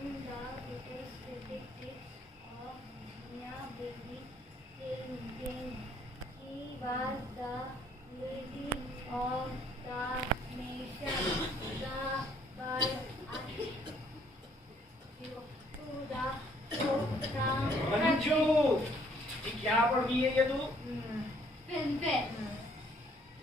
the greatest detective of Mia Baby Jane. She was the lady of the nation, the bird to the program. Ranju, ये क्या पढ़ रही है ये तू? पेन पे।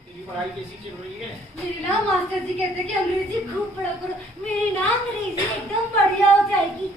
तेरी पढ़ाई कैसी चल रही है? मेरी ना मास्टर जी कहते हैं कि अंग्रेजी खूब पढ़ा करो, मेरी ना अंग्रेजी एकदम बढ़िया हो जाएगी।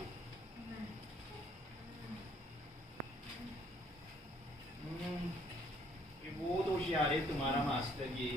ये बहुत होशियार है तुम्हारा मास्टर जी।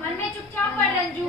मन में चुपचाप पढ़ रंजू।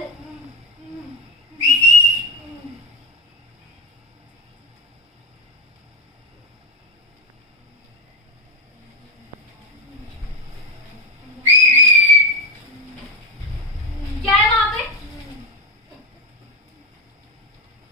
क्या है वहां पे?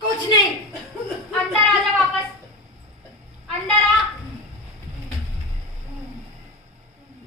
कुछ नहीं। अंदर आ जा वापस। अंदर आ।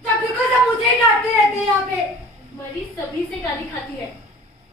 जब देखो सब मुझे ही डांटते रहते हैं यहाँ पे। मरीज सभी से गाली खाती है,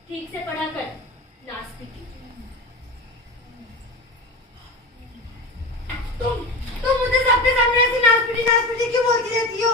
ठीक से पढ़ा कर, नास्तिकी। तुम मुझे सबके सामने ऐसी नास्पिटी क्यों बोलती रहती हो?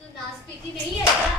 तो नास्तिकी नहीं है क्या?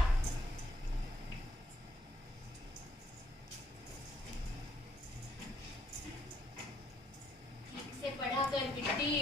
ठीक से पढ़ा कर बिट्टी।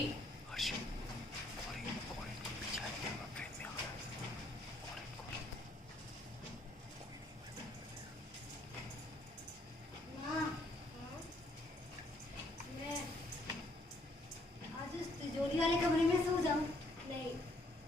तिजोरी वाले कमरे में सो जाऊं? नहीं,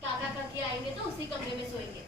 काका काकी आएंगे तो उसी कमरे में सोएंगे।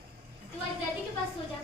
तू आज दादी के पास सो जा।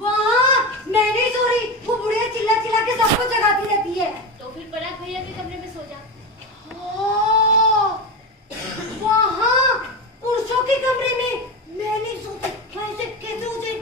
वाह, मैं नहीं सो रही। वो बुढ़िया चिल्ला चिल्ला के सबको जगाती रहती है। तो फिर पराग भैया के कमरे में सो जा। वहाँ पुरुषों के कमरे में मैं नहीं सोती। कैसे कैसे हो जाए?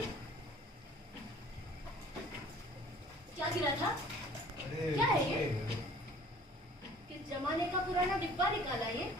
क्या गिरा था? क्या है ये? किस जमाने का पुराना डिब्बा निकाला ये?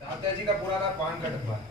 दादाजी का पुराना पान का डब्बा है,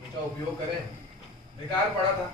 सोचा उपयोग करें, बेकार पड़ा था।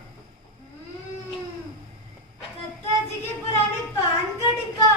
दत्ता जी के पुराने पान का डिब्बा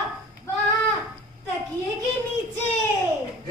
वहाँ तकिए के नीचे।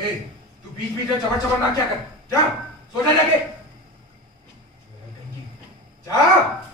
ए, तू बीच बीच में चबर चबर ना क्या कर, जा सो जा जाके। जा।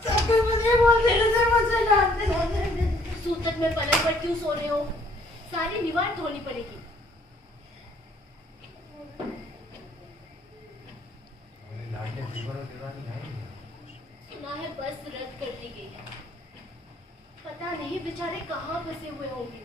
सब कोई मुझे बोल रहे थे, मुझे डांटते रहते। सूतक में पलंग पर क्यों सो रहे हो? सारी दीवार धोनी पड़ेगी। सुना है बस रद्द कर दी गई है। पता नहीं बेचारे कहाँ फंसे हुए होंगे।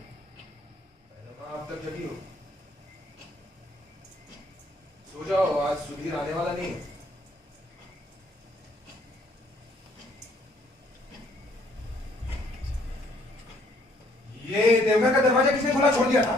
अब तक जगी हो, सो जाओ, आज सुधीर आने वाला नहीं है। ये देवघर का दरवाजा किसने खुला छोड़ दिया था?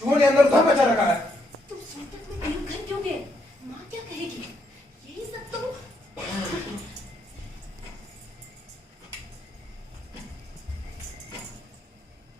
चोर ने अंदर घर बचा रखा है। तुम सूतक में दिन घर क्यों गए? माँ क्या कहेगी? यही सब तो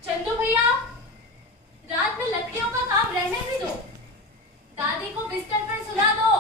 चंदू भैया, रात में लकड़ियों का काम रहने भी दो। दादी को बिस्तर पर सुला दो।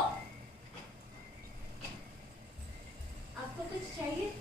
आपको कुछ चाहिए?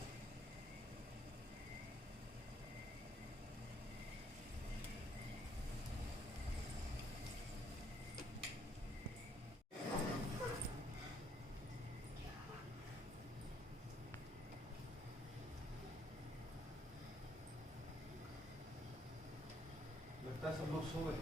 लगता सब लोग सो गए।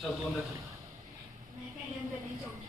चल तू अंदर चल। मैं पहले अंदर नहीं जाऊंगी।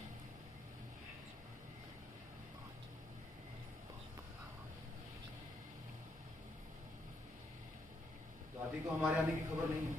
दादी को हमारे आने की खबर नहीं है।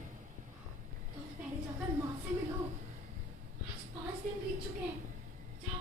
तो पहले जाकर माँ से मिलो। आज 5 दिन बीत चुके हैं। जाओ।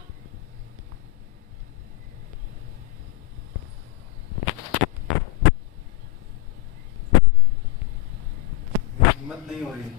हिम्मत नहीं हो रही है।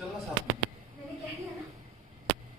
चलना साथ में। मैंने कह दिया ना,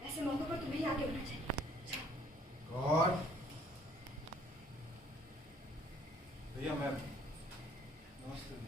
ऐसे मौकों पर तुम्हें ही आगे बढ़ना चाहिए। जाओ। गॉड। भैया मैं नमस्ते।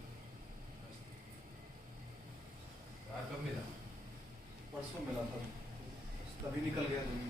यार कब मिला? परसों मिला था, बस तभी निकल गया जल्दी।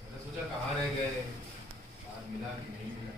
मैंने सोचा कहाँ रह गए, आज मिला कि नहीं मिला।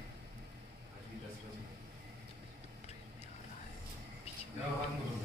आज भी 10 बजे जाओ हाथ मुड़ो।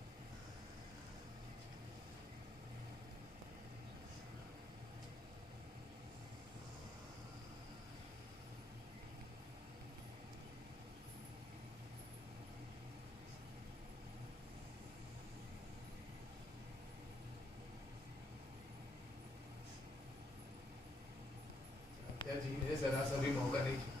सत्या जी ने जरा सा भी मौका नहीं छोड़ा।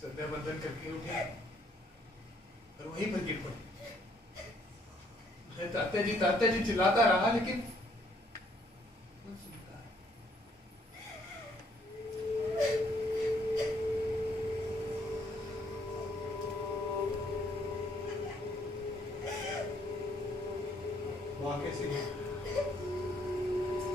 सत्या बंधन करके उठे और वहीं पर गिर पड़े। मैं तात्या जी चिल्लाता रहा, लेकिन कौन सुनता है? वहाँ कैसे गया?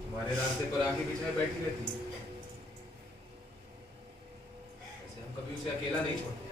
तुम्हारे रास्ते पर आके बिछाए बैठी रहती है। वैसे हम कभी उसे अकेला नहीं छोड़ते,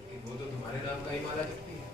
लेकिन वो तो तुम्हारे नाम का ही माला जपती है।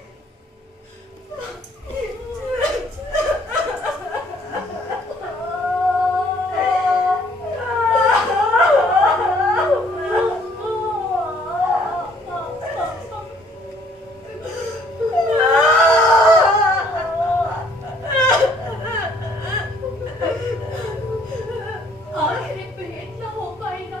आखिर भेंट ना हो पाएगा।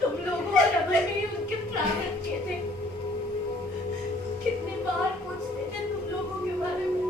तुम लोगों और अमर ने ही उनके प्राण किए थे। कितने बार पूछते थे तुम लोगों के बारे में।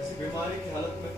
ऐसी बीमारी की हालत में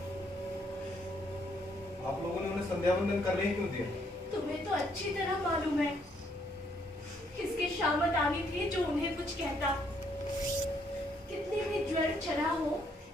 आप लोगों ने उन्हें संध्या वंदन करने ही क्यों दिया? तुम्हें तो अच्छी तरह मालूम है किसकी शामत आनी थी जो उन्हें कुछ कहता। कितनी भी ज्वर चढ़ा हो,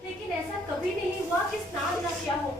लेकिन ऐसा कभी नहीं हुआ कि स्नान ना किया हो।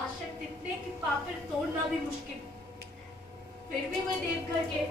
आशक्त इतने कि पापिर तोड़ना भी मुश्किल। फिर भी वे देवघर के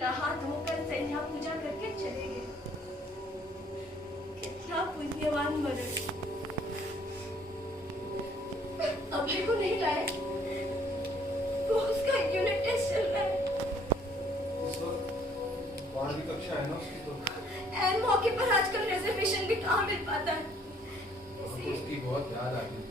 नहा धोकर संध्या पूजा करके चले गए। कितना पुण्यवान मनुष्य। अभय को नहीं लाए, वो उसका यूनिट टेस्ट चल रहा है। इस वक्त 12वीं कक्षा है ना उसकी, तो ऐन मौके पर आजकल रिजर्वेशन भी कहाँ मिल पाता है। हमको उसकी बहुत याद आती है।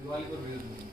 दिवाली पर भेज दूंगी।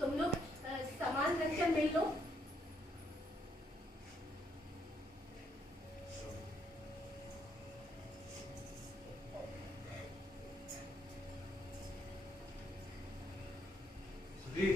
तुम लोग सामान रखकर मिल लो। सुधीर,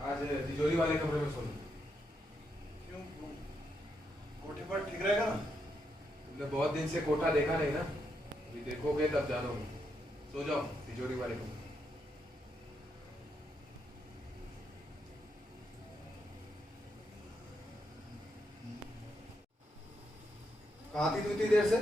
आज तिजोरी वाले कमरे में सो लो। क्यों? कोठे पर ठीक रहेगा ना? तुमने बहुत दिन से कोठा देखा नहीं ना, अभी देखोगे तब जानोगे। सो जाओ तिजोरी वाले कमरे में। कहाँ थी तू इतनी देर से?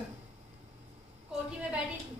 कोठी में बैठी थी,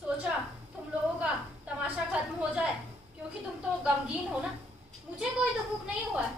सोचा तुम लोगों का तमाशा खत्म हो जाए, क्योंकि तुम तो गमगीन हो ना। मुझे कोई दुख नहीं हुआ है।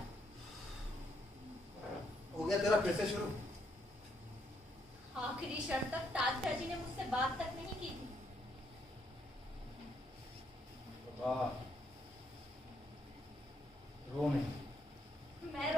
हो गया तेरा फिर से शुरू? आखिरी क्षण तक तात्या जी ने मुझसे बात तक नहीं की थी। वाह, रो नहीं। मैं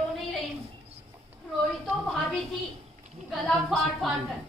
गला फाड़ फाड़ कर,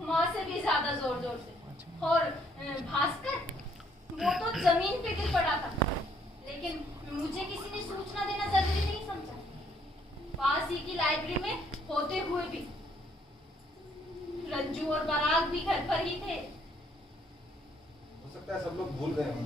माँ से भी ज्यादा जोर जोर से। और भास्कर, वो तो जमीन पे गिर पड़ा था, लेकिन मुझे किसी ने सूचना देना जरूरी नहीं समझा। पास ही की लाइब्रेरी में होते हुए भी रंजू और बराग भी घर पर ही थे। हो सकता है सब लोग भूल गए हों।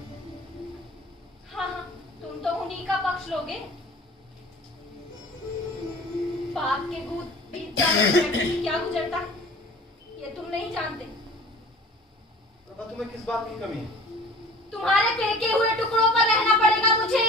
हाँ हाँ, तुम तो उन्हीं का पक्ष लोगे। बाप के दूध बीत जाने से व्यक्ति क्या गुजरता है, ये तुम नहीं जानते। प्रभा, तुम्हें किस बात की कमी है? तुम्हारे फेंके हुए टुकड़ों पर रहना पड़ेगा मुझे।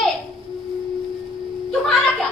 तुम्हारा क्या,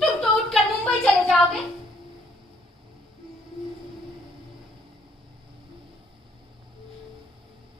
तुम तो उठकर मुंबई चले जाओगे।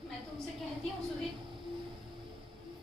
मैं तुमसे कहती हूँ सुधीर,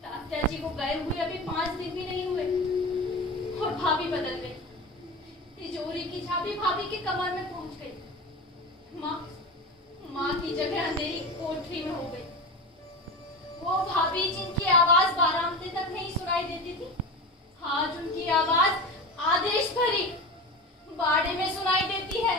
तात्या जी को गए हुए अभी 5 दिन भी नहीं हुए और भाभी बदल गई। तिजोरी की चाबी भाभी के कमर में पहुंच गई। माँ की जगह अंधेरी कोठरी में हो गई। वो भाभी जिनकी आवाज बारामदे तक नहीं सुनाई देती थी, आज उनकी आवाज आदेश भरी बाड़े में सुनाई देती है।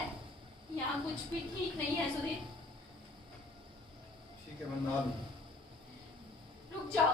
यहाँ कुछ भी ठीक नहीं है सुधीर। ठीक है, मैं नहा लूं। रुक जाओ,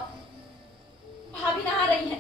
भाभी नहा रही है।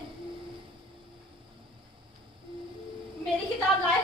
मेरी किताब लाए?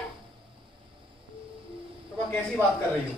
प्रभा, कैसी बात कर रही हो?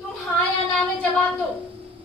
तुम हाँ या ना में जवाब दो।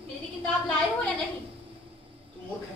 मेरी किताब लाए हो या नहीं? तुम मूर्ख है।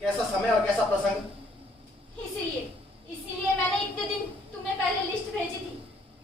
कैसा समय और कैसा प्रसंग? इसीलिए मैंने इतने दिन तुम्हें पहले लिस्ट भेजी थी,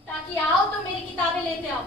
ताकि आओ तो मेरी किताबें लेते आओ।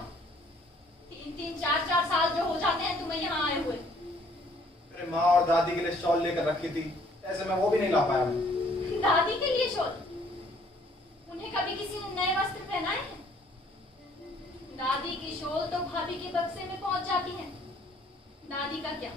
3-3, 4-4 साल जो हो जाते हैं तुम्हें यहाँ आए हुए। मेरे माँ और दादी के लिए शॉल लेकर रखी थी, ऐसे मैं वो भी नहीं ला पाया। दादी के लिए शॉल? उन्हें कभी किसी ने नए वस्त्र पहनाए हैं? दादी की शॉल तो भाभी के बक्से में पहुंच जाती है। दादी का क्या,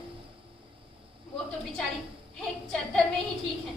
वो तो बेचारी एक चद्दर में ही ठीक है।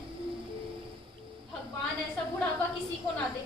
भगवान ऐसा बुढ़ापा किसी को ना दे।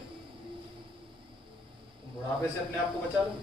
तुम बुढ़ापे से अपने आप को बचा लो।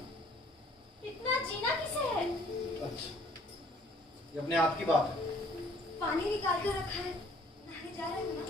इतना जीना किसे है? अच्छा, ये अपने आप की बात है। पानी निकाल कर रखा है, नहाने जा रहे हो ना?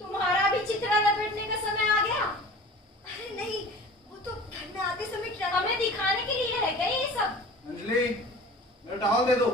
तुम्हारा भी चित्रा लपेटने का समय आ गया? अरे नहीं, वो तो घर में आते समय हमें दिखाने के लिए है क्या ये सब? अंजलि, मेरा टॉवल दे दो।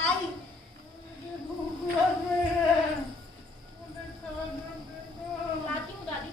आई। लाती हूँ दादी।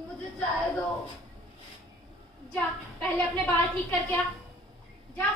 मुझे चाय दो। जा, पहले अपने बाल ठीक करके आ। जा।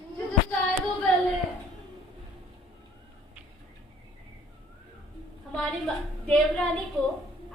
मुझे चाय दो पहले। हमारी देवरानी को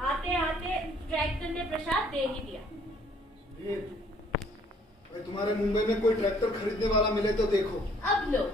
आते आते ट्रैक्टर ने प्रसाद दे ही दिया। भाई, तुम्हारे मुंबई में कोई ट्रैक्टर खरीदने वाला मिले तो देखो। अब लोग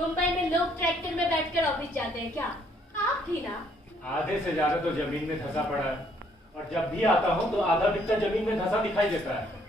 मुंबई में लोग ट्रैक्टर में बैठकर ऑफिस जाते हैं क्या? आप भी ना। आधे से ज्यादा तो जमीन में धंसा पड़ा है, और जब भी आता हूँ तो आधा बिस्तर जमीन में धंसा दिखाई देता है।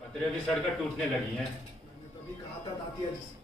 पतरे भी सड़कर टूटने लगी हैं। मैंने तभी कहा था तातिया जी से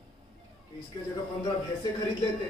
कि इसके जगह 15 भैंसे खरीद लेते,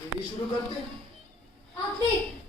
यही शुरू करते।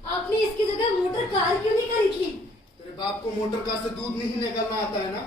आपने इसकी जगह मोटर कार क्यों नहीं खरीद ली? तेरे बाप को मोटर कार से दूध नहीं निकलना आता है ना?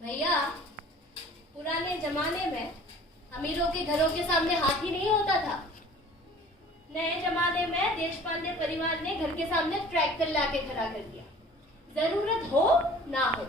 भैया, पुराने जमाने में अमीरों के घरों के सामने हाथी नहीं होता था। नए जमाने में देशपांडे परिवार ने घर के सामने ट्रैक्टर लाके खड़ा कर दिया। जरूरत हो ना हो,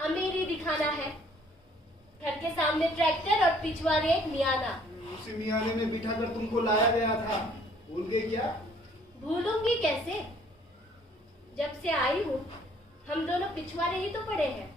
अमीरी दिखाना है। घर के सामने ट्रैक्टर और पिछवाड़े एक मियाना। उसी मियाने में बिठाकर तुमको लाया गया था, भूल गए क्या? भूलूंगी कैसे? जब से आई हूँ हम दोनों पिछवाड़े ही तो पड़े हैं।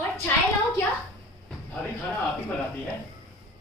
और चाय लाऊं क्या? भाभी खाना आप ही बनाती है?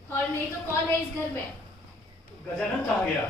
और नहीं तो कौन है इस घर में? गजानन कहाँ गया?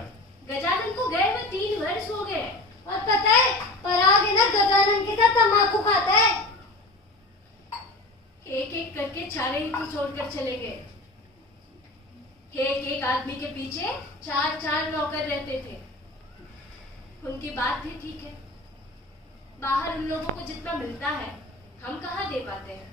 गजानन को गए हुए 3 वर्ष हो गए। और पता है पराग है ना गजानन के साथ तम्बाकू खाता है। एक एक करके चारे ही तो छोड़कर चले गए। एक एक आदमी के पीछे 4-4 नौकर रहते थे। उनकी बात भी ठीक है, बाहर उन लोगों को जितना मिलता है हम कहाँ दे पाते हैं।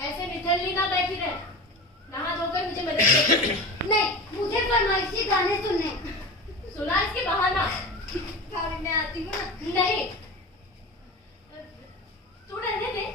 ऐसे निठल्ली ना बैठी रहे, नहा धोकर मुझे मदद कर। नहीं, मुझे फरमाइशी गाने सुनने। सुना इसके बहाना। भाभी मैं आती हूँ ना। नहीं, तू रहने दे।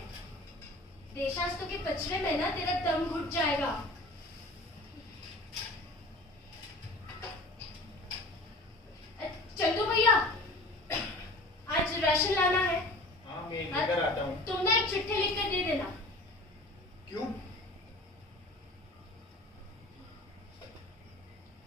देशास्त्र के कचरे में ना तेरा दम घुट जाएगा। चंदू भैया, आज राशन लाना है। हाँ मैं लेकर आता हूँ। तुम ना एक चिट्ठी लिखकर दे देना। क्यों?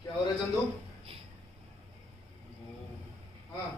क्या हो रहा है चंदू? हाँ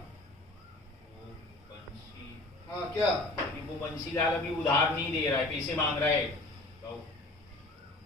हाँ क्या? वो बंसीलाल अभी उधार नहीं दे रहा है, पैसे मांग रहा है।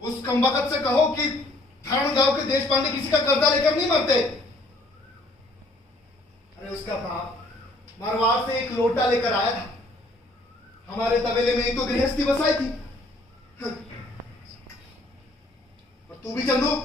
उस कमबख्त से कहो कि धरण गांव के देश पांडे किसी का कर्जा लेकर नहीं मरते। अरे उसका बाप मारवाड़ से एक लोटा लेकर आया था, हमारे तबेले में ही तो गृहस्थी बसाई थी। और तू भी चंदू,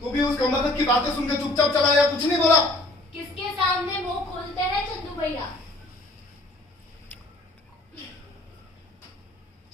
तू भी उस कमबख्त की बातें सुनकर चुपचाप चला आया, कुछ नहीं बोला। किसके सामने मुंह खोलते हैं चंदू भैया?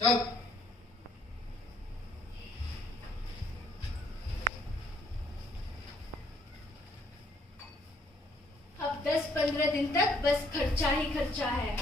चल अब 10-15 दिन तक बस खर्चा ही खर्चा है।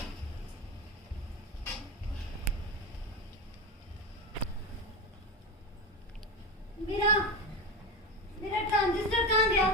मेरा ट्रांजिस्टर कहाँ गया?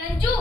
रंजू,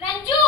रंजू,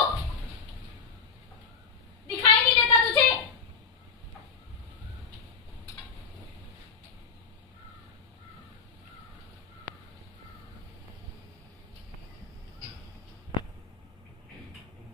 दिखाई नहीं देता तुझे?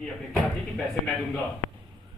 ये अपेक्षा थी कि पैसे मैं दूंगा।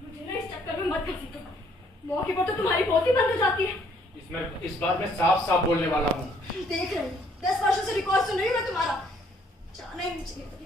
मुझे ना इस चक्कर में मत घसीटो। मौके पर तो तुम्हारी बहुत ही बंद हो जाती है। इस बार मैं साफ साफ बोलने वाला हूँ। देख रही हूँ, 10 वर्षों से रिकॉर्ड सुन रही हूँ मैं तुम्हारा। जाना ही नहीं चाहिए था।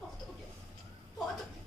बहुत हो गया, बहुत हो गया।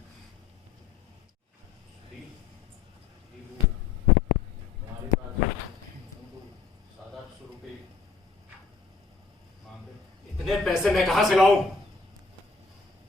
हमारे पास 700-800 रुपए मांगे। इतने पैसे मैं कहाँ से लाऊं?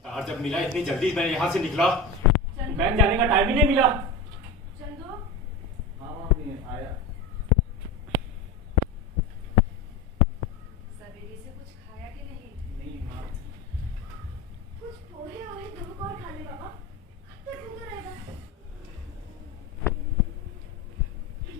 तार जब मिला इतनी जल्दी मैं यहाँ से निकला, बैंक जाने का टाइम ही नहीं मिला। चंदू, हाँ हाँ मैं आया। सवेरे से कुछ खाया कि नहीं? नहीं माँ, कुछ पोहे ओहे धूप और खा ले बाबा। कब तक भूखा रहेगा?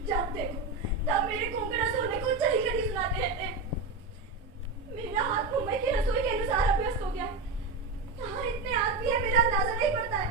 जब देखो तब मेरे कोंकणा सोने को चली कड़ी सुनाते रहते हैं। मेरा हाथ मुंबई की रसोई के अनुसार अभ्यस्त हो गया है। कहाँ इतने आदमी है मेरा अंदाजा नहीं पड़ता है।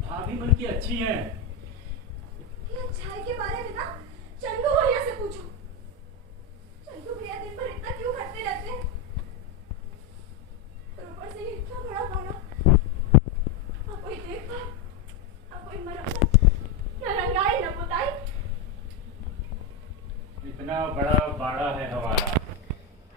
भाभी मन की अच्छी है। ये चाय के बारे में ना चंदू भैया से पूछो। चंदू भैया दिन भर इतना क्यों करते रहते हैं? और ऊपर से ये इतना बड़ा बाड़ा, ना कोई देखभाल, ना कोई मरम्मत, ना रंगाई, ना पुताई। इतना बड़ा बाड़ा है हमारा।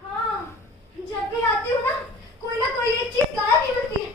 हाँ, जब भी आती हूँ ना कोई एक चीज गायब ही मिलती है।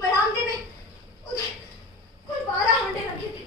बरामदे में उधर कुल 12 हांडे रखे थे,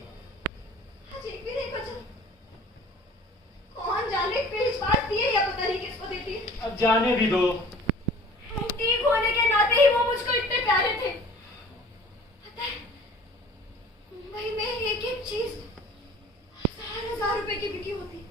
आज एक भी नहीं बचा। कौन जाने किस बात दी है या पता नहीं किसको देती है। अब जाने भी दो। एंटीक होने के नाते ही वो मुझको इतने प्यारे थे। पता है, मुंबई में एक एक चीज 1000-1000 रुपए की बिकी होती।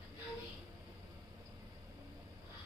पता नहीं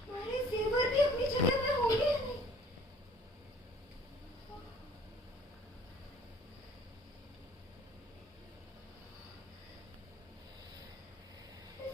हमारे जेवर भी अपनी जगह पे होंगे या नहीं।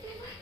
जेवर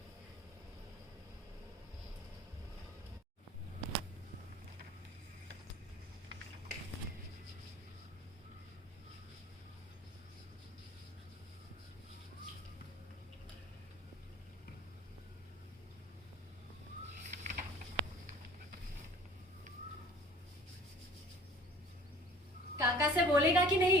काका से बोलेगा कि नहीं?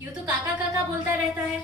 यूं तो काका काका बोलता रहता है।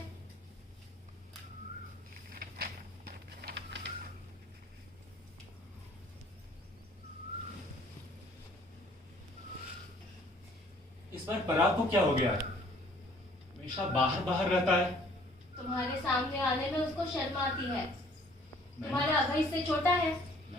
इस बार पराग को क्या हो गया? हमेशा बाहर बाहर रहता है। तुम्हारे सामने आने में उसको शर्म आती है। तुम्हारा अभय इससे छोटा है,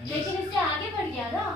लेकिन इससे आगे बढ़ गया ना।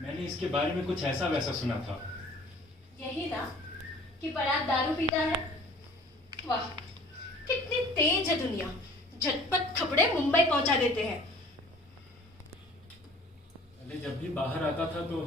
मैंने इसके बारे में कुछ ऐसा वैसा सुना था। यही ना कि पराग दारू पीता है। वाह, कितनी तेज है दुनिया, झटपट खबरें मुंबई पहुंचा देते हैं। पहले जब भी बाहर आता था तो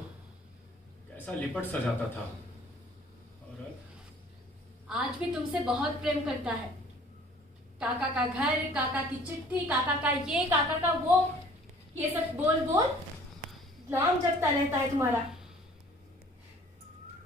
कैसा लिपट सजाता था, और अब आज भी तुमसे बहुत प्रेम करता है। काका का घर, काका की चिट्ठी, काका का ये, काका का वो, ये सब बोल बोल नाम जपता रहता है तुम्हारा।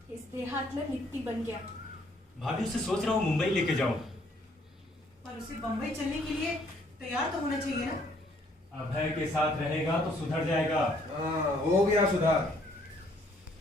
इस देहात में मिट्टी बन गया। भाभी से सोच रहा हूँ मुंबई लेके जाऊं। पर उसे बम्बई चलने के लिए तैयार तो होना चाहिए ना। अभय के साथ रहेगा तो सुधर जाएगा। हाँ, हो गया सुधार।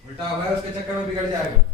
उल्टा अभय उसके चक्कर में बिगड़ जाएगा।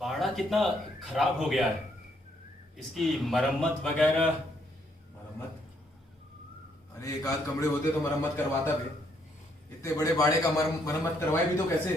बाड़ा कितना खराब हो गया है, इसकी मरम्मत वगैरह। मरम्मत? अरे एक आध कमरे होते तो मरम्मत करवाता भी। इतने बड़े बाड़े का मरम्मत करवाए भी तो कैसे?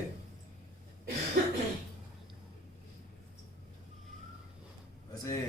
वैसे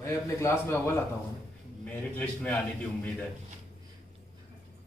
मैं अपने क्लास में अव्वल आता हूँ। मेरिट लिस्ट में आने की उम्मीद है।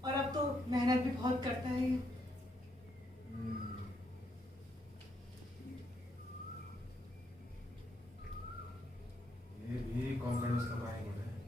और अब तो मेहनत भी बहुत करता है। ये भी कॉन्फिडेंस कमाए हुए हैं।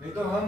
नहीं तो हम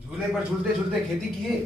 झूले पर झूलते झूलते खेती किए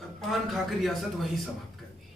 और पान खाकर रियासत वहीं समाप्त कर दी।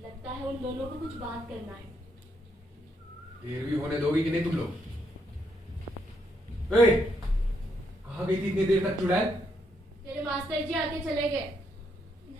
लगता है उन दोनों को कुछ बात करना है। देर भी होने दोगी कि नहीं तुम लोग? कहाँ गई थी इतनी देर तक चुड़ैल? तेरे मास्टर जी आके चले गए।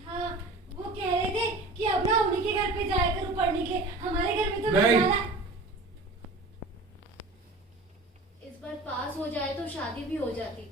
हाँ, वो कह रहे थे कि अब ना उन्हीं के घर पे जाया करूं पढ़ने के, हमारे घर में तो नहीं। वाला। इस बार पास हो जाए तो शादी भी हो जाती।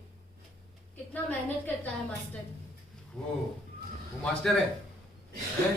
कितना मेहनत करता है मास्टर। वो मास्टर है, हैं?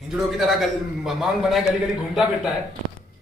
हिंजड़ों की तरह मांग बनाए गली गली घूमता फिरता है।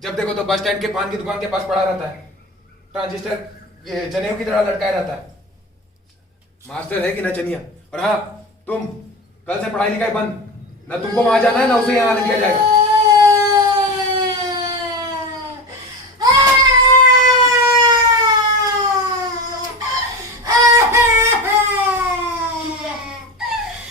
जब देखो तो बस स्टैंड के पान की दुकान के पास पड़ा रहता है। ट्रांजिस्टर ये जनेऊ की तरह लटकाया रहता है। मास्टर है कि नचनिया। और हाँ, तुम कल से पढ़ाई लिखाई बंद। ना तुमको वहां जाना है ना उसे यहाँ आने दिया जाएगा।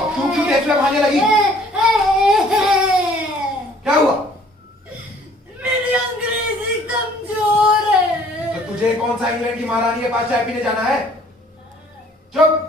अब तू क्यों तेज में भागने लगी? क्या हुआ? मेरी अंग्रेजी कमजोर है। तो तुझे कौन सा इंग्लैंड की महारानी के पास चाय पीने जाना है? चुप।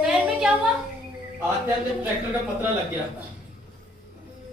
पैर में क्या हुआ? आते आते ट्रैक्टर का पतरा लग गया।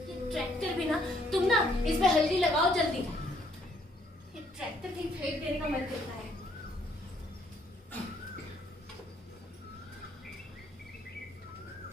ये ट्रैक्टर भी ना, तुम ना इस पे हल्दी लगाओ जल्दी। ये ट्रैक्टर भी फेंक देने का मन करता है।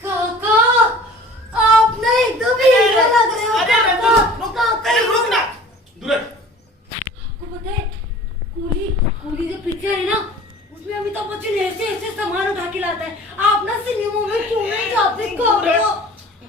काका, आप ना एकदम हीरो लग रहे हो। काका, रुक ना, दूर हट। आपको पता है कूली कूली जो पिक्चर है ना, उसमें अमिताभ बच्चन ऐसे ऐसे सामान उठा के लाता है। आप ना सिनेमा में क्यों नहीं जाते काका?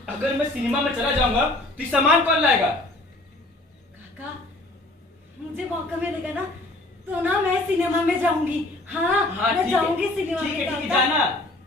अगर मैं सिनेमा में चला जाऊंगा तो ये सामान कौन लाएगा? काका, मुझे मौका मिलेगा ना तो ना मैं सिनेमा में जाऊंगी। हाँ, मैं ठीक जाऊंगी है, सिनेमा ठीक है, में। ठीक है, काका, जाना।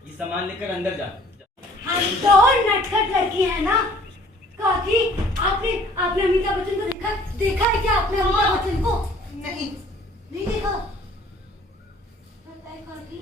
ये सामान लेकर अंदर जा। हम तो नटखट लड़की है ना। काकी, आपने आपने अमिताभ बच्चन को देखा है क्या? आपने अमिताभ बच्चन को नहीं, नहीं देखा? पता है काकी,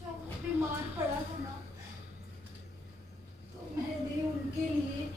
जब वो बीमार पड़ा था ना, तो मैंने उनके लिए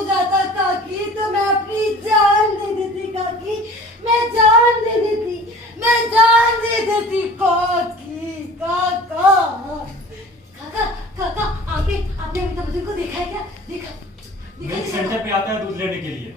हो जाता काकी तो मैं अपनी जान दे देती काकी, मैं जान दे देती, मैं जान दे देती काकी। काका काका काका, आपने अमिताभ बच्चन को देखा है क्या? देखा मिल्क सेंटर पे आता है दूध लेने के लिए।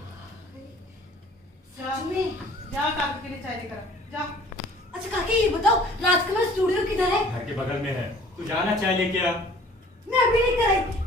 सच में? जा काका के लिए चाय लेकर आ, जा। अच्छा काकी ये बताओ राजकुमार स्टूडियो किधर है? घर के बगल में है, तू जाना चाय लेके आ। मैं अभी नहीं कराई।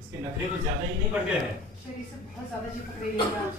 इसके नखरे कुछ ज्यादा ही नहीं बढ़ गए हैं। शरीर से बहुत ज्यादा चिपक रही है आप।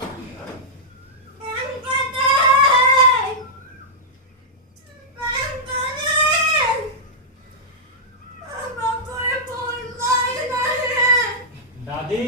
दादी,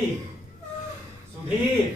सुधीर,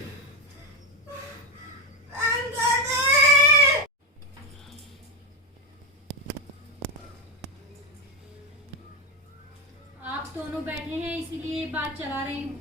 आप दोनों बैठे हैं इसीलिए बात चला रही हूँ।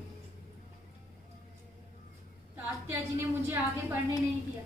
तात्या जी ने मुझे आगे बढ़ने नहीं दिया।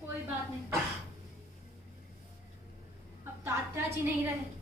कोई बात नहीं, अब तात्या जी नहीं रहे,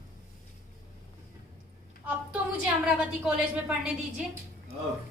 अब तो मुझे अमरावती कॉलेज में पढ़ने दीजिए। अब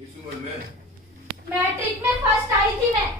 इस उम्र में मैट्रिक में फर्स्ट आई थी मैं।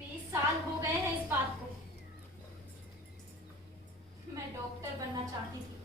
20 साल हो गए हैं इस बात को। मैं डॉक्टर बनना चाहती थी,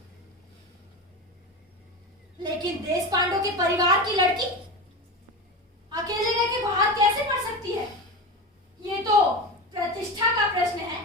लेकिन देश पांडव के परिवार की लड़की अकेले रह के बाहर कैसे पढ़ सकती है? ये तो प्रतिष्ठा का प्रश्न है,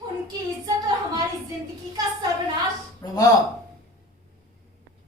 उनकी इज्जत और हमारी जिंदगी का सर्वनाश। प्रभा,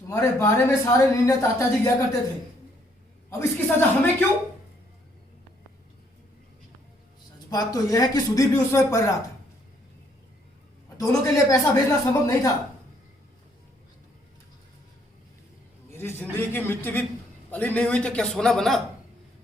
तुम्हारे बारे में सारे निर्णय चाचा जी लिया करते थे, अब इसकी सजा हमें क्यों? सच बात तो यह है कि सुधीर भी उस समय पढ़ रहा था, दोनों के लिए पैसा भेजना संभव नहीं था। मेरी जिंदगी की मिट्टी भी पली नहीं हुई तो क्या सोना बना?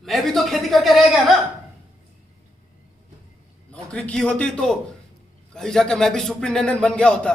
मैं भी तो खेती करके रह गया ना। नौकरी की होती तो कहीं जाकर मैं भी सुपरिटेंडेंट बन गया होता।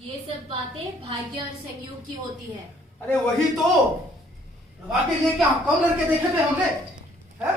ये सब बातें भाग्य और संयोग की होती है। अरे वही तो, प्रभा के लिए क्या कम लड़के देखे थे हमने, है?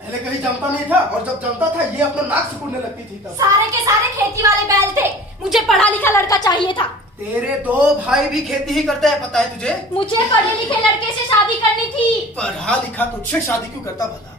पहले कहीं जमता नहीं था और जब जमता था ये अपना नाक सिकुड़ने लगती थी तब। सारे के सारे खेती वाले बैल थे, मुझे पढ़ा लिखा लड़का चाहिए था। तेरे दो भाई भी खेती ही करते हैं, पता है तुझे? मुझे पढ़े लिखे लड़के से शादी करनी थी। पढ़ा लिखा तुझसे शादी क्यों करता भला?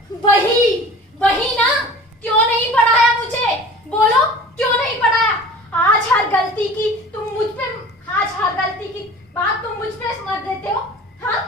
वही ना, क्यों नहीं पढ़ाया मुझे? बोलो क्यों नहीं पढ़ाया? आज हर गलती की बात तुम मुझ पे मत देते हो। हाँ,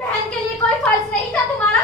बहन के लिए कोई फर्ज नहीं था तुम्हारा?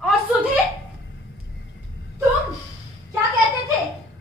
और सुधीर, तुम क्या कहते थे?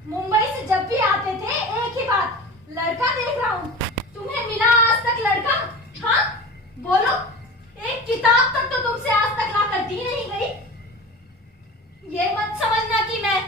मुंबई से जब भी आते थे एक ही बात, लड़का देख रहा हूँ। तुम्हें मिला आज तक लड़का? हाँ बोलो, एक किताब तक तो तुमसे आज तक ला कर दी नहीं गई। ये मत समझना कि मैं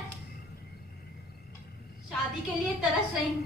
शादी के लिए तरस रही हूँ,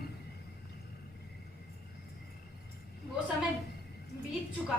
वो समय बीत चुका।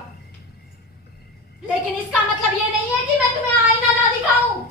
लेकिन इसका मतलब ये नहीं है कि मैं तुम्हें आईना ना दिखाऊं।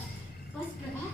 बस प्रभा,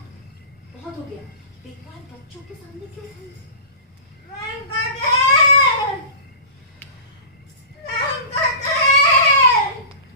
बहुत हो गया, बेकार बच्चों के सामने क्यों बोल?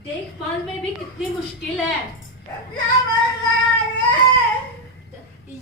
देखभाल में भी कितनी मुश्किल है।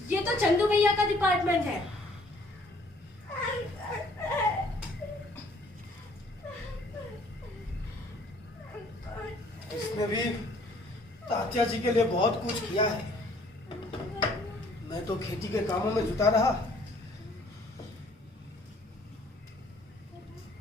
ये तो चंदू भैया का डिपार्टमेंट है। इसने भी तात्या जी के लिए बहुत कुछ किया है। मैं तो खेती के कामों में जुटा रहा।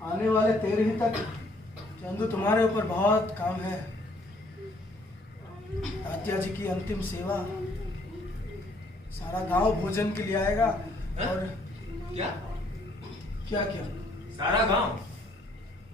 आने वाले 13 तक चंदू तुम्हारे ऊपर बहुत काम है। तात्या जी की अंतिम सेवा, सारा गांव भोजन के लिए आएगा। और क्या क्या क्या सारा गांव?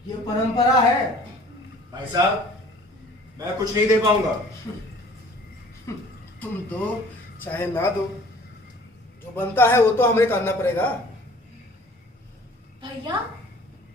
ये परंपरा है। भाई साहब, मैं कुछ नहीं दे पाऊंगा। तुम दो चाहे ना दो, जो बनता है वो तो हमें करना पड़ेगा। भैया,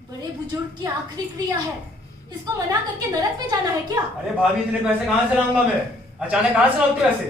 बड़े बुजुर्ग की आखिरी क्रिया है, इसको मना करके नरक में जाना है क्या? अरे भाभी, इतने पैसे कहाँ से लाऊंगा मैं? अचानक कहाँ से लाऊं पैसे?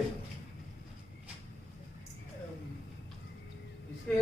इसके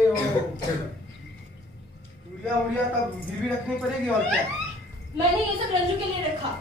उड़िया तब गिरवी रखनी पड़ेगी और क्या। मैंने ये सब रंजू के लिए रखा।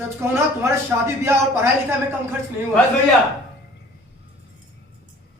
सच कहो ना, तुम्हारा शादी ब्याह और पढ़ाई लिखाई में कम खर्च नहीं हुआ। बस भैया,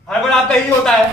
हर बार आपका यही होता है।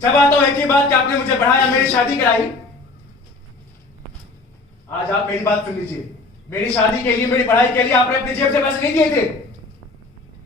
जब आता हूं एक ही बात कि आपने मुझे पढ़ाया, मेरी शादी कराई। आज आप मेरी बात सुन लीजिए। मेरी शादी के लिए, मेरी पढ़ाई के लिए आपने अपनी जेब से पैसे नहीं दिए थे।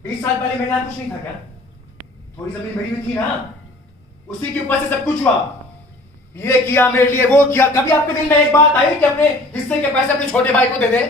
20 साल पहले मेरे यहाँ कुछ नहीं था क्या? थोड़ी जमीन मेरी भी थी ना, उसी के ऊपर से सब कुछ हुआ। ये किया मेरे लिए, वो किया। कभी आपके दिल में एक बात आई कि अपने हिस्से के पैसे अपने छोटे भाई को दे दे?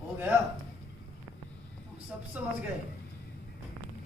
हो गया, हम सब समझ गए।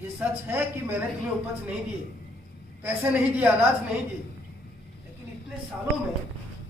ये सच है कि मैंने तुम्हें उपज नहीं दिए, पैसे नहीं दिए, अनाज नहीं दिए, लेकिन इतने सालों में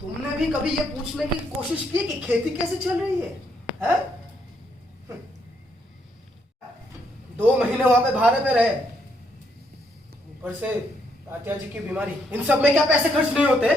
तुमने भी कभी ये पूछने की कोशिश की कि खेती कैसे चल रही है? हैं? 2 महीने वहां पे भाड़े पे रहे, ऊपर से तात्या जी की बीमारी, इन सब में क्या पैसे खर्च नहीं होते?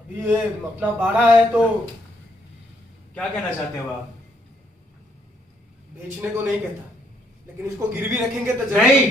अभी ये अपना बाड़ा है तो क्या कहना चाहते हो आप? बेचने को नहीं कहता, लेकिन इसको गिरवी रखेंगे तो नहीं।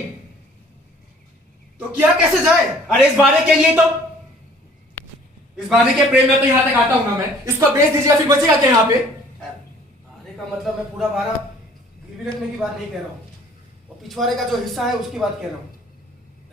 तो क्या कैसे जाए? अरे इस बारे के लिए तो, इस बारे के प्रेम में तो यहाँ तक आता हूं ना मैं। इसको बेच दीजिएगा, फिर बचेगा क्या यहाँ पे? आने का मतलब मैं पूरा बाड़ा गिरवी रखने की बात नहीं कह रहा हूँ, वो पिछवाड़े का जो हिस्सा है उसकी बात कह रहा हूँ।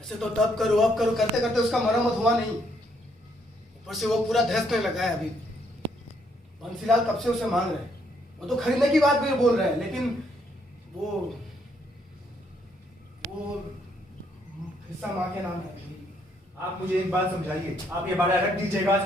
ऐसे तो तब करो अब करो करते करते उसका मरम्मत हुआ नहीं, ऊपर से वो पूरा धंसने लगा है। अभी बंसीलाल कब से उसे मांग रहे हैं, वो तो खरीदने की बात भी बोल रहे हैं, लेकिन वो हिस्सा माँ के नाम है। आप मुझे एक बात समझाइए, आप ये बाड़ा रख दीजिएगा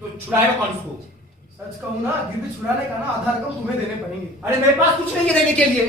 तो छुड़ाएगा कौन उसको? सच कहूँ ना, गिरवी छुड़ाने का ना आधा रकम तुम्हें देने पड़ेंगे। अरे मेरे पास कुछ नहीं है देने के लिए।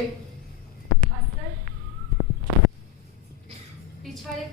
पिछवाड़े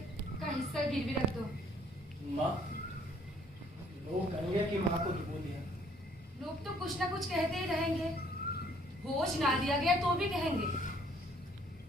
का हिस्सा गिरवी रख दो। माँ, लोग कहेंगे कि माँ को डुबो दिया। लोग तो कुछ ना कुछ कहते ही रहेंगे, बोझ ना दिया गया तो भी कहेंगे,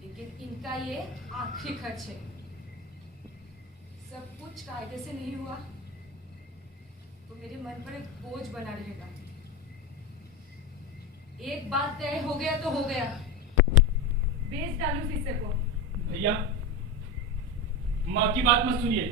लेकिन इनका ये आखिरी खर्च है। सब कुछ कायदे से नहीं हुआ तो मेरे मन पर एक बोझ बना रहेगा। एक बात तय हो गया तो हो गया, बेच डालू हिस्से को। भैया, माँ की बात मत सुनिए,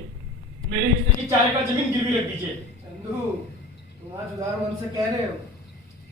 मेरे हिस्से की 4 एकड़ जमीन गिरवी रख दीजिए। चंदू, तुम आज उदार मन से कह रहे हो,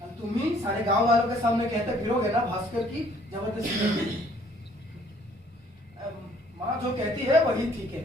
अब तुम ही सारे गांव वालों के सामने कहते फिरोगे ना भास्कर की जबरदस्ती। माँ जो कहती है वही ठीक है,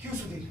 क्यों सुधीर?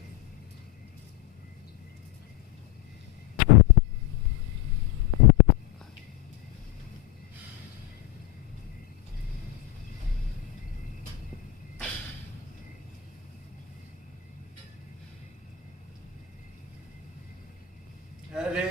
अरे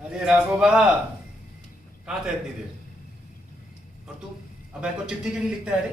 अरे राघोबा, कहाँ थे इतनी देर? और तू अब को चिट्ठी क्यों नहीं लिखता है? अरे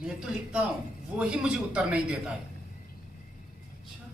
मैं तो लिखता हूँ, वो ही मुझे उत्तर नहीं देता है। अच्छा,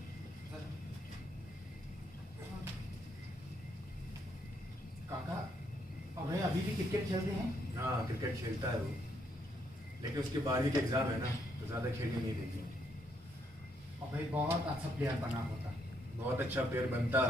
काका, अभय अभी भी क्रिकेट खेलते हैं? हाँ, क्रिकेट खेलता है वो, लेकिन उसके 12वीं के एग्जाम है ना, तो ज्यादा खेलने नहीं देती। अभय बहुत अच्छा प्लेयर बना होता। बहुत अच्छा प्लेयर बनता,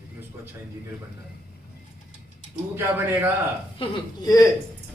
लेकिन उसको अच्छा इंजीनियर बनना है। तू क्या बनेगा? ये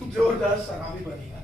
जोरदार शराबी बनेगा।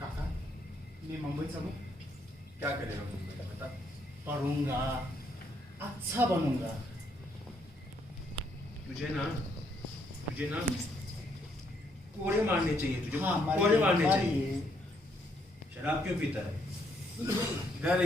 काका, मैं मुंबई चलूं? क्या करेगा मुंबई में बता? पढ़ूंगा, अच्छा बनूंगा। तुझे ना कोड़े मारने चाहिए तुझे। हाँ, कोड़े मारने चाहिए। मारिए। शराब क्यों पीता है?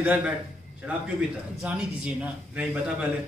इधर बैठ। शराब क्यों पीता है? जाने दीजिए ना, नहीं, बता पहले।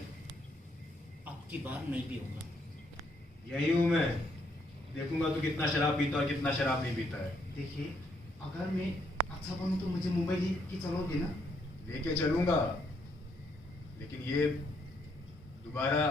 आपकी बार नहीं पीऊंगा। यही हूँ मैं, देखूंगा तू कितना शराब पीता और कितना शराब नहीं पीता है। देखिए, अगर मैं अच्छा बनूं तो मुझे मुंबई लेके चलोगे ना? लेके चलूंगा, लेकिन ये दोबारा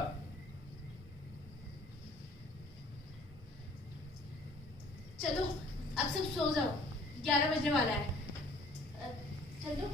चलो अब सब सो जाओ, 11 बजने वाला है। चलो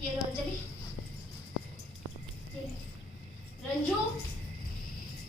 ये लो अंजलि, ये ले। रंजू,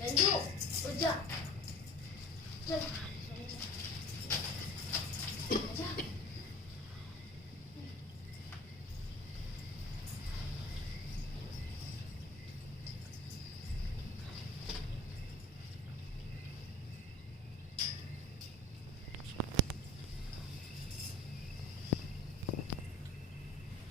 रंजू उठ जा, चल जा।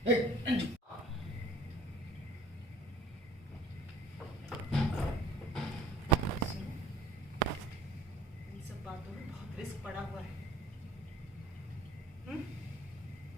इन सब बातों में बहुत रिस्क पड़ा हुआ है।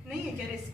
नहीं है क्या रिस्क?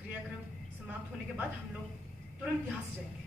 क्रियाक्रम समाप्त होने के बाद हम लोग तुरंत यहाँ से जाएंगे।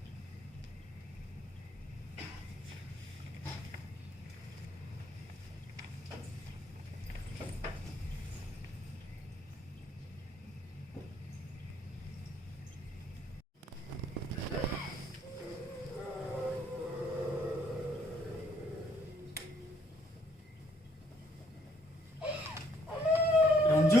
रंजू,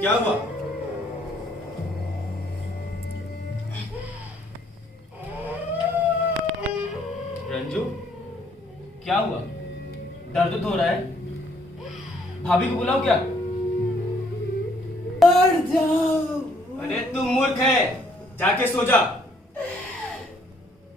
क्या हुआ? रंजू, क्या हुआ? दर्द तो हो रहा है? भाभी को बुलाओ क्या? मर जाओ। अरे तू मूर्ख है, जाके सो जा।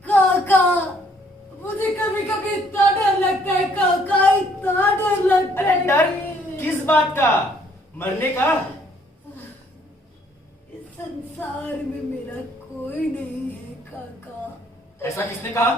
काका, मुझे कभी कभी इतना डर लगता है काका, इतना डर लगता अरे है। डर किस बात का? मरने का? इस संसार में मेरा कोई नहीं है काका। ऐसा किसने कहा?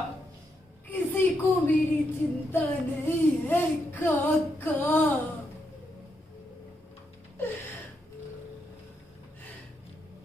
किसी को मेरी चिंता नहीं है काका।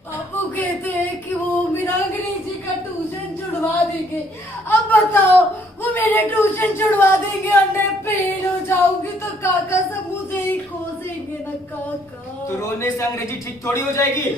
बापू कहते हैं कि वो मेरा अंग्रेजी का ट्यूशन छुड़वा देंगे। अब बताओ, वो मेरे ट्यूशन छुड़वा देंगे और मैं फेल हो जाऊंगी तो काका सब मुझे ही कोसेंगे ना काका। तो रोने से अंग्रेजी ठीक थोड़ी हो जाएगी।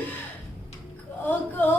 काका,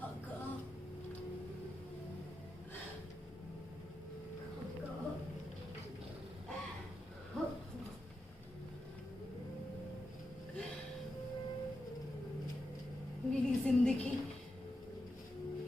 काका, मेरी जिंदगी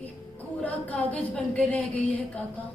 एक कोरा कागज बनकर रह गई है काका।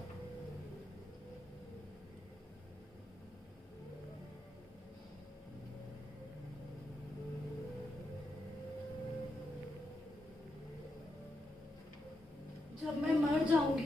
जब मैं मर जाऊंगी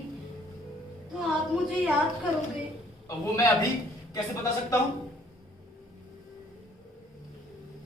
तो आप मुझे याद करोगे। अब वो मैं अभी कैसे बता सकता हूँ?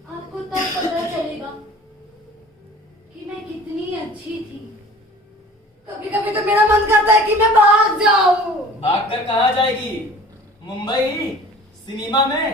आपको तब पता चलेगा कि मैं कितनी अच्छी थी। कभी कभी तो मेरा मन करता है कि मैं भाग जाऊं। भाग कर कहाँ जाएगी? मुंबई सिनेमा में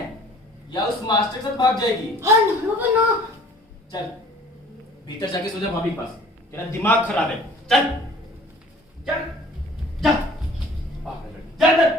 या उस मास्टर के साथ भाग जाएगी? हाँ ना। चल भीतर जाके सो जा भाभी के पास, तेरा दिमाग खराब है। चल चल चल चल चल।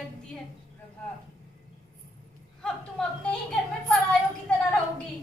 लगती है। प्रभा, अब तुम अपने ही घर में परायों की तरह रहोगी।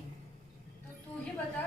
तो तू ही बता,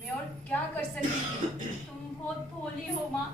मैं और क्या कर सकती थी? तुम बहुत भोली हो माँ।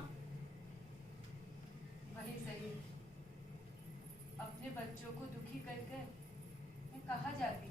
वही सही, अपने बच्चों को दुखी करके मैं कहाँ जाती?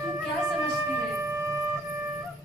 तू क्या समझती है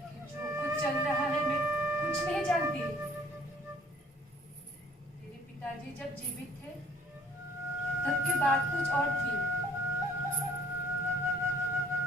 कि जो कुछ चल रहा है मैं कुछ नहीं जानती? तेरे पिताजी जब जीवित थे तब की बात कुछ और थी।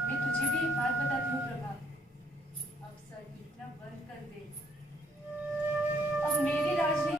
मैं तुझे भी एक बात बताती हूँ प्रभा, अब सर पीटना बंद कर दे। अब मेरी राजनीति।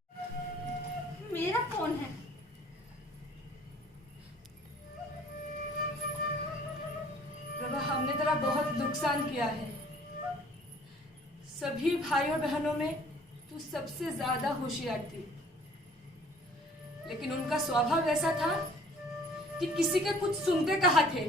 मेरा कौन है? प्रभा, हमने तेरा बहुत नुकसान किया है। सभी भाई और बहनों में तू सबसे ज्यादा होशियार थी, लेकिन उनका स्वभाव ऐसा था कि किसी के कुछ सुनते कहा थे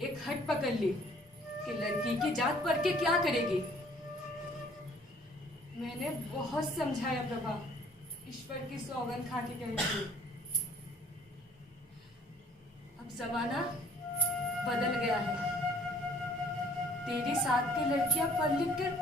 एक हट पकड़ ली कि लड़की की जात पढ़ के क्या करेगी। मैंने बहुत समझाया प्रभा, ईश्वर की सौगंध खा के कहती हूँ। अब जमाना बदल गया है। तेरी साथ की लड़कियां पढ़ लिख कर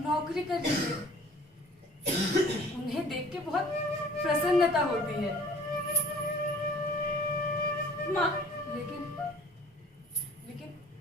नौकरी कर रही है, उन्हें देख के बहुत प्रसन्नता होती है। माँ, लेकिन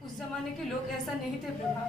उस जमाने के लोग ऐसा नहीं थे प्रभा।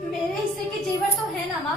मेरे हिस्से के जेवर तो है ना माँ?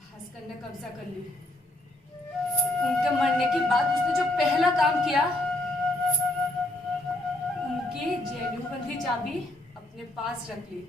भास्कर ने कब्जा कर ली। उनके मरने के बाद उसने जो पहला काम किया, उनकी जेनुबंदी चाबी अपने पास रख ली।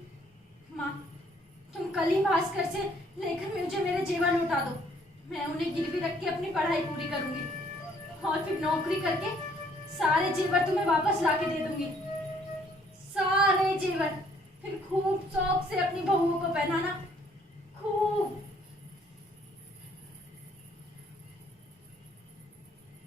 माँ, तुम कल ही भास्कर से लेकर मुझे मेरे जेवर लौटा दो। मैं उन्हें गिरवी रख के अपनी पढ़ाई पूरी करूंगी और फिर नौकरी करके सारे जेवर तुम्हें वापस ला के दे दूंगी। सारे जेवर, फिर खूब शौक से अपनी बहुओं को पहनाना, खूब।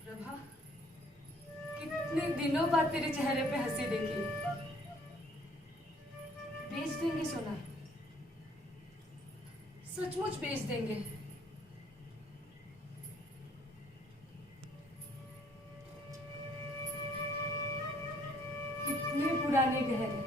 प्रभा, कितने दिनों बाद तेरे चेहरे पे हंसी देखी। बेच देंगे सोना, सचमुच बेच देंगे। कितने पुराने गहने,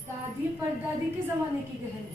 दादी परदादी के जमाने की गहने।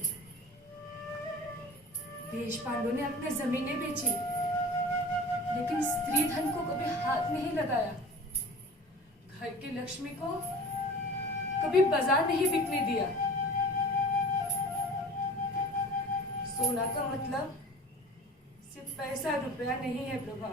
देश पांडु ने अपने जमीनें बेची, लेकिन स्त्री धन को कभी हाथ नहीं लगाया। घर की लक्ष्मी को कभी बाजार नहीं बिकने दिया। सोना का मतलब सिर्फ पैसा रुपया नहीं है प्रभा।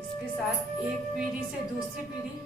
इसके साथ एक पीढ़ी से दूसरी पीढ़ी,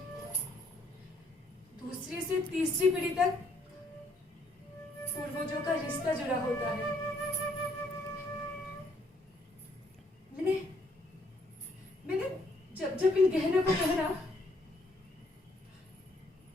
दूसरी से तीसरी पीढ़ी तक पूर्वजों का रिश्ता जुड़ा होता है। मैंने जब जब इन गहनों को पहना,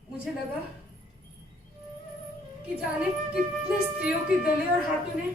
मुझे लगा कि जाने कितने स्त्रियों के गले और हाथों ने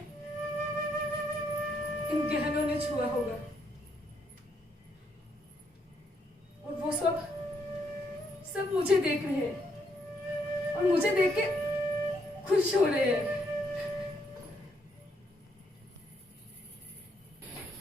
इन गहनों ने छुआ होगा, और वो सब मुझे देख रहे हैं और मुझे देख के खुश हो रहे हैं।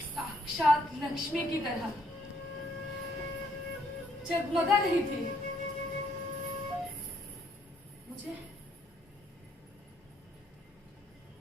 साक्षात लक्ष्मी की तरह जगमगा रही थी।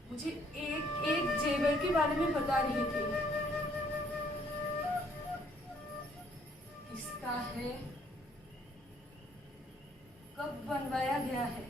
मुझे एक एक जेवर के बारे में बता रही थी। किसका है, कब बनवाया गया है।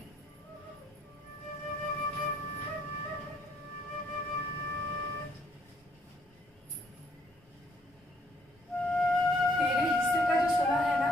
तेरे हिस्से का जो सोना है ना,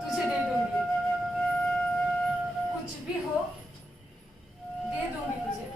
तुझे दे दूंगी। कुछ भी हो दे दूंगी तुझे।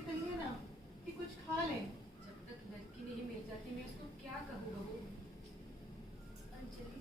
से कहिए ना कि कुछ खा लें। जब तक लड़की नहीं मिल जाती मैं उसको क्या कहूँ बहू। अंजलि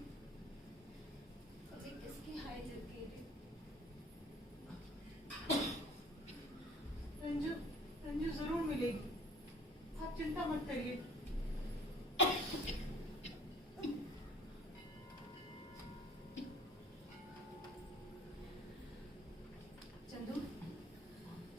अभी किसकी हाय लगी है? रंजू रंजू जरूर मिलेगी, आप चिंता मत करिए। चंदू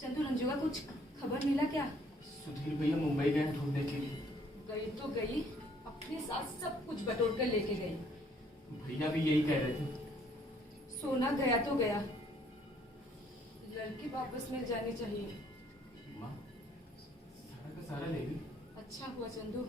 चंदू रंजू का कुछ खबर मिला क्या? सुधीर भैया मुंबई गए हैं ढूंढने के लिए। गई तो गई, अपने साथ सब कुछ बटोर कर लेके गई। भैया भी यही कह रहे थे। सोना गया तो गया, लड़की वापस मिल जानी चाहिए। माँ सारा का सारा ले गई। अच्छा हुआ चंदू,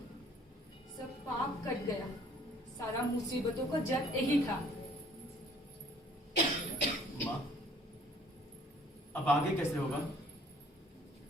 सब पाप कट गया। सारा मुसीबतों का जड़ यही था। माँ अब आगे कैसे होगा?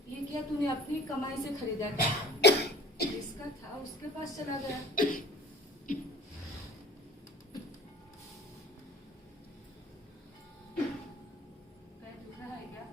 ये क्या तूने अपनी कमाई से खरीदा था? जिसका था उसके पास चला गया। पैर दुख रहा है क्या?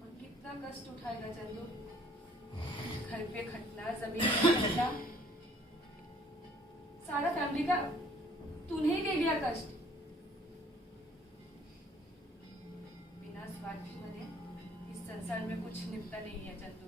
और कितना कष्ट उठाएगा चंदू? घर पे खटना, जमीन पे खटना, सारा फैमिली का तूने ही ले लिया कष्ट। बिना स्वार्थी बने इस संसार में कुछ निपटा नहीं है चंदू।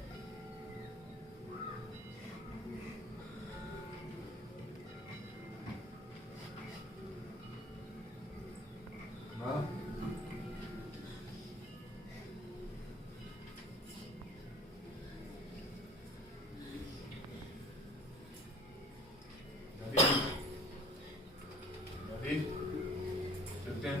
चलते हैं।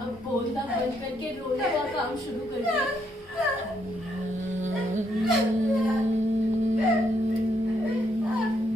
अब बोलना बंद करके रोने का काम शुरू कर दिया।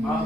माँ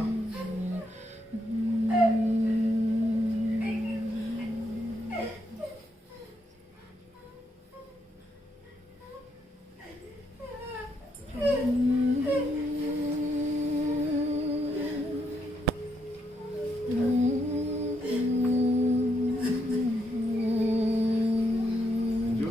अंजू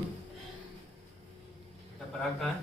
बेटा पराग कहाँ है?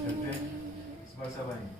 चलते हैं, इस बार सब आएंगे।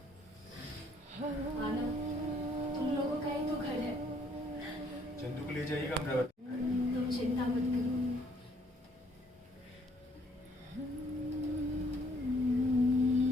आना, तुम लोगों का ही तो घर है। चंदू को ले जाइएगा अमरावती। तुम चिंता मत करो।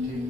ठीक।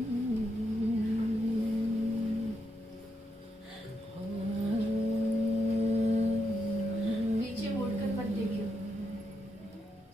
पीछे मुड़कर मत देखियो।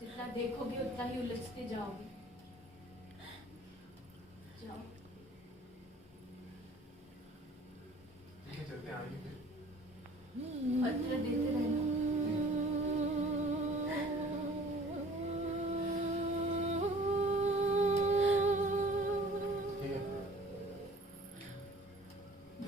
जितना देखोगे उतना ही उलझते जाओगे। जाओ। ठीक है, चलते हैं, आएंगे फिर। पत्र देते रहना।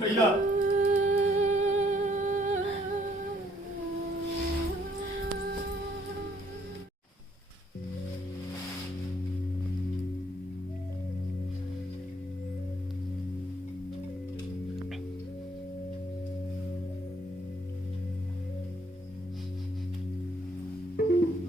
भैया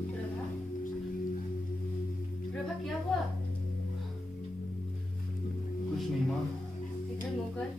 प्रभा प्रभा क्या हुआ? कुछ नहीं माँ, इधर मुंह कर।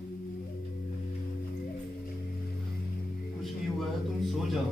कुछ नहीं हुआ है, तुम सो जाओ।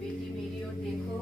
बेटी मेरी ओर देखो।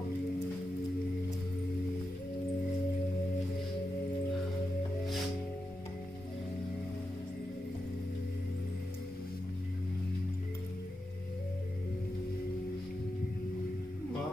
माँ,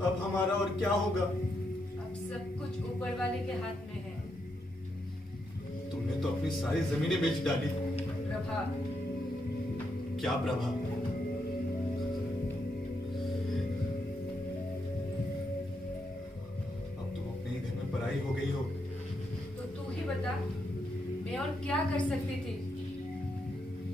अब हमारा और क्या होगा? अब सब कुछ ऊपर वाले के हाथ में है। तुमने तो अपनी सारी जमीनें बेच डाली। प्रभा, क्या प्रभा? अब तुम अपने ही घर में पराई हो गई हो। तो तू ही बता, मैं और क्या कर सकती थी?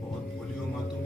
बहुत भोली हो माँ तुम।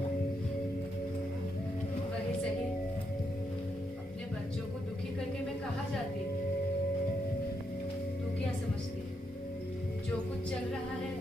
वही सही, अपने बच्चों को दुखी करके मैं कहाँ जाती? तू क्या समझती? जो कुछ चल रहा है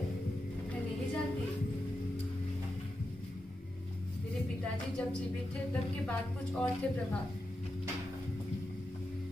मैं नहीं जानती। तेरे पिताजी जब जीवित थे तब की बात कुछ और थे प्रभा।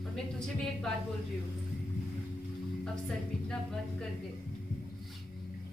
और मैं तुझे भी एक बात बोल रही हूँ, अब सर पीटना बंद कर दे।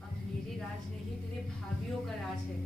अब मेरे राज नहीं, तेरे भाभियों का राज है।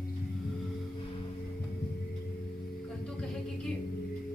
कल तो कहेगी कि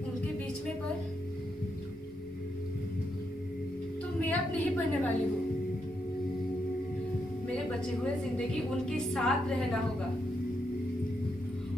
उनके बीच में पर तो मैं अब नहीं पढ़ने वाली हूँ। मेरे बचे हुए जिंदगी उनके साथ रहना होगा।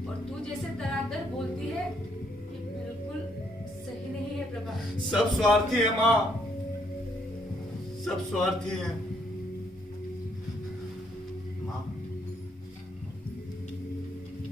और तू जैसे तरातर बोलती है ये बिल्कुल सही नहीं है प्रभा। सब स्वार्थी है माँ, सब स्वार्थी हैं। माँ,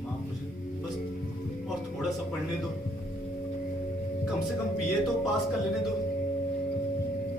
माँ मुझे बस और थोड़ा सा पढ़ने दो। कम से कम बीए तो पास कर लेने दो।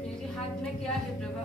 मेरे हाथ में क्या है प्रभा?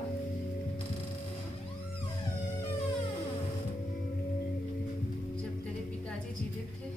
जब तेरे पिताजी जीवित थे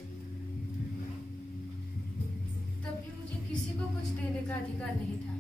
तब भी मुझे किसी को कुछ देने का अधिकार नहीं था।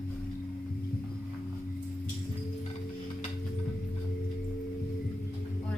और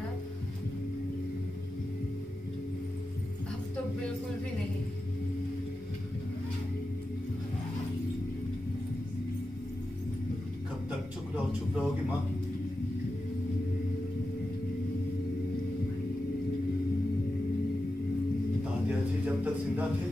अब तो बिल्कुल भी नहीं। कब तक चुप रहोगी माँ? दादिया जी जब तक जिंदा थे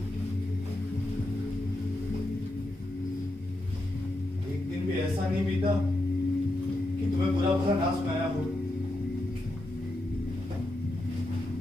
एक दिन भी ऐसा नहीं बीता कि तुम्हें बुरा भला ना सुनाया हो।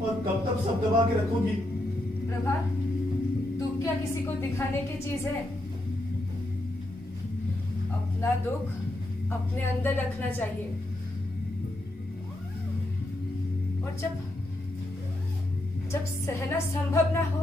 और कब तक सब दबा के रखोगी? प्रभा, तू क्या किसी को दिखाने की चीज है? अपना दुख अपने अंदर रखना चाहिए। और जब सहना संभव ना हो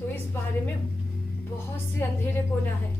तो इस बारे में बहुत से अंधेरे कोना है,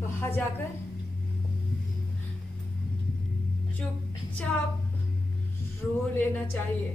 वहां जाकर चुपचाप रो लेना चाहिए।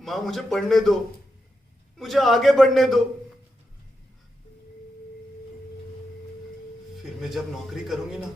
माँ मुझे पढ़ने दो, मुझे आगे बढ़ने दो। फिर मैं जब नौकरी करूंगी ना,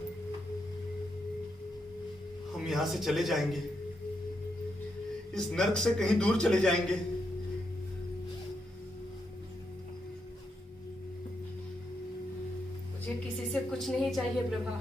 हम यहां से चले जाएंगे, इस नर्क से कहीं दूर चले जाएंगे। मुझे किसी से कुछ नहीं चाहिए प्रभा।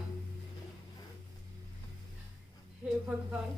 हे भगवान,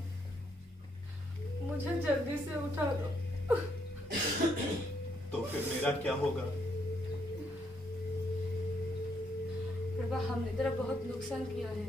मुझे जल्दी से उठा दो। तो फिर मेरा क्या होगा? प्रभा, हमने तेरा बहुत नुकसान किया है।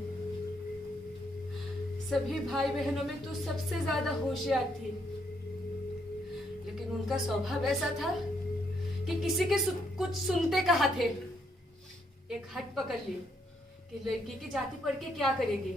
सभी भाई बहनों में तू सबसे ज्यादा होशियार थी, लेकिन उनका स्वभाव ऐसा था कि किसी के कुछ सुनते कहाँ थे। एक हट पकड़ ली कि लड़की की जाति पढ़ के क्या करेगी।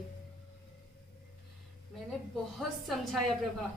मैंने बहुत समझाया प्रभा,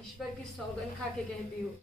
ईश्वर की सौगंध खा के कहती हूँ।